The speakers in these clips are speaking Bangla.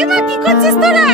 এবার কি করছিস তোরা?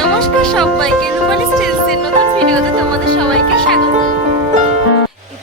নমস্কার সবাইকে, রূপালী স্টিলসের নতুন ভিডিওতে তোমাদের সবাইকে স্বাগত।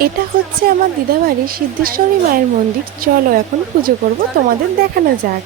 এটা হচ্ছে আমার দিদাবাড়ির সিদ্ধেশ্বরী মায়ের মন্দির। চলো এখন পুজো করব, তোমাদের দেখানো যাক।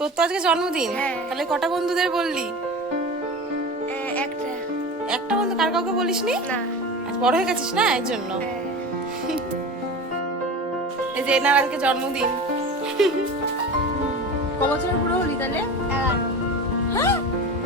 তোর তো আজকে জন্মদিন, তাহলে কটা বন্ধুদের বললি? একটা। একটা বন্ধু, কার কাউকে বলিসনি? না। আজ বড় হয়ে গেছিস না, এর জন্য। এই যে এনার আজকে জন্মদিন। ক বছরের বুড়ো হলি তাহলে? 11।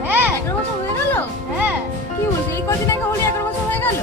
হ্যাঁ, 11 বছর হয়ে গেল? হ্যাঁ। কি বলছিস, এই কদিন আগে হলি 11 বছর হয়ে গেল?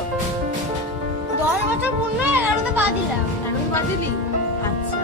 10 বছর পূর্ণ, 11তে পা দিলাম। এখন বাজিলি? আচ্ছা,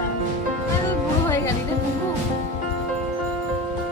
তাহলে তুই বুড়ো হয়ে গেলি রে বুবু।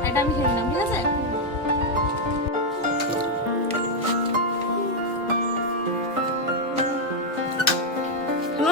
এটা আমি খেয়ে নিলাম, ঠিক আছে?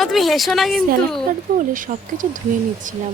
তুমি হেসো না কিন্তু। স্যালাড কাটবো বলে সব কিছু ধুয়ে নিচ্ছিলাম।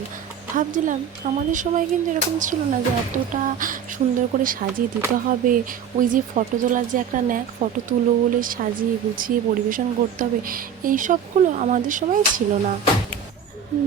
ভাবছিলাম আমাদের সময় কিন্তু এরকম ছিল না যে এতটা সুন্দর করে সাজিয়ে দিতে হবে। ওই যে ফটো তোলার যে একটা ন্যাক, ফটো তুলো বলে সাজিয়ে গুছিয়ে পরিবেশন করতে হবে, এই সবগুলো আমাদের সময় ছিল না।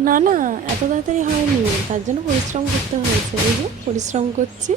না না, এত তাড়াতাড়ি হয়নি, তার জন্য পরিশ্রম করতে হয়েছে। এই যে পরিশ্রম করছি।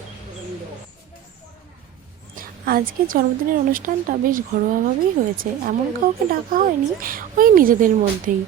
আজকে জন্মদিনের অনুষ্ঠানটা বেশ ঘরোয়াভাবেই হয়েছে, এমন কাউকে ডাকা হয়নি, ওই নিজেদের মধ্যেই।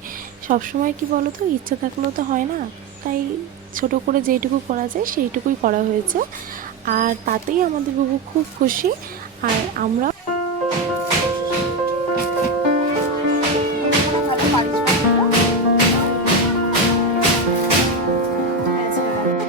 সবসময় কি বলো তো, ইচ্ছা থাকলেও তো হয় না, তাই ছোট করে যেইটুকু করা যায় সেইটুকুই করা হয়েছে। আর তাতেই আমাদের বাবু খুব খুশি, আর আমরা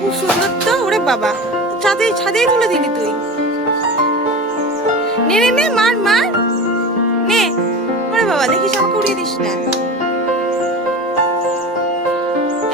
খুব সুন্দর তো, ওরে বাবা, ছাদে ছাদেই তুলে দিলি তুই। নে নে নে, মার মার, নে। ওরে বাবা, দেখিস আমাকে উড়িয়ে দিস না।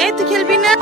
এই তুই খেলবি না?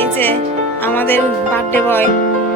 এই যে আমাদের বার্থডে বয়,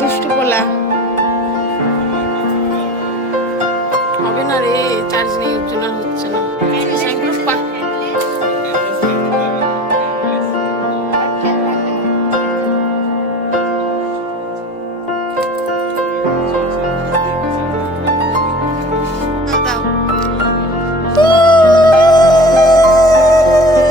দুষ্টু পোলা। হবে না রে, চার্জ নেই, ওর জন্য হচ্ছে না।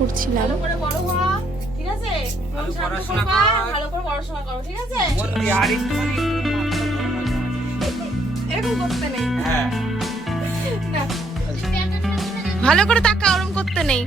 করছিলাম। ভালো করে বড় হওয়া, ঠিক আছে? মন শান্ত পড়াশোনা করবা, কর। ভালো করে পড়াশোনা করো, ঠিক আছে? মন দিয়ে আর একটুখানি এরকম করতে নেই। হ্যাঁ না। ভালো করে তাকা, ওরম করতে নেই।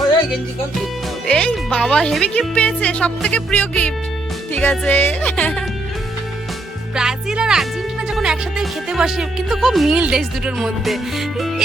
ওই ওই গেঞ্জি কর এই বাবা হেভি গিফট পেয়েছে, সব থেকে প্রিয় গিফট, ঠিক আছে? ব্রাজিল আর আর্জেন্টিনা যখন একসাথে খেতে বসে কিন্তু খুব মিল দেশ দুটোর মধ্যে।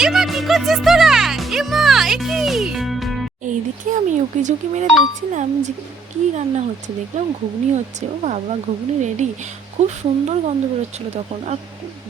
এমা কি করছিস তোরা? এমা এ কি? এইদিকে আমি উকি ঝুঁকি মেরে দেখছিলাম যে কী রান্না হচ্ছে। দেখলাম ঘুগনি হচ্ছে। ও বাবা, ঘুগনি রেডি। খুব সুন্দর গন্ধ বেরোচ্ছিলো তখন, আর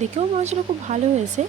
দেখেও মনে হচ্ছিলো খুব ভালো হয়েছে।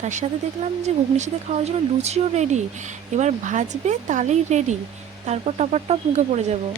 তার সাথে দেখলাম যে ঘুগনির সাথে খাওয়ার জন্য লুচিও রেডি। এবার ভাজবে, তাহলেই রেডি। তারপর টপার টপ মুখে পড়ে যাবো।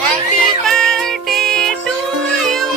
Happy birthday to you,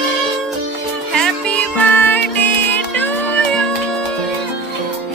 happy birthday to you,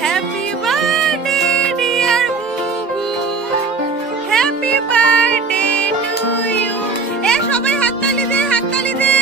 happy birthday dear Bubu, happy birthday to you. এ সবাই হাততালি দে, হাততালি দে,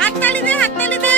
হাততালি দে, হাততালি দে।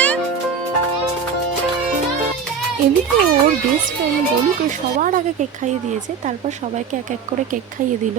এদিকে ওর বেস্ট ফ্রেন্ড বলুকে সবার আগে কেক খাইয়ে দিয়েছে, তারপর সবাইকে এক এক করে কেক খাইয়ে দিল।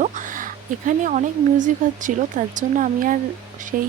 এখানে অনেক মিউজিক হচ্ছিল, তার জন্য আমি আর সেই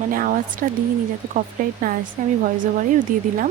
মানে আওয়াজটা দিইনি যাতে কপিরাইট না আসে, আমি ভয়েস ওভারেই দিয়ে দিলাম।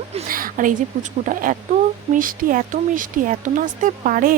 আর এই যে পুচকুটা এত মিষ্টি, এত মিষ্টি, এত নাচতে পারে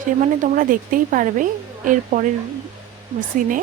সে, মানে তোমরা দেখতেই পারবে এর পরের সিনে।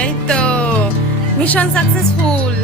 এই তো মিশন সাকসেসফুল।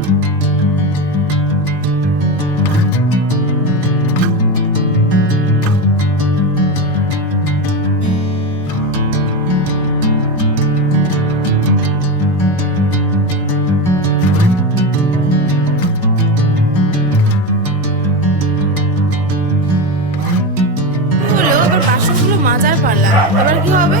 হলো, এবার বাসনগুলো মাজার পারলাম, এবার কি হবে?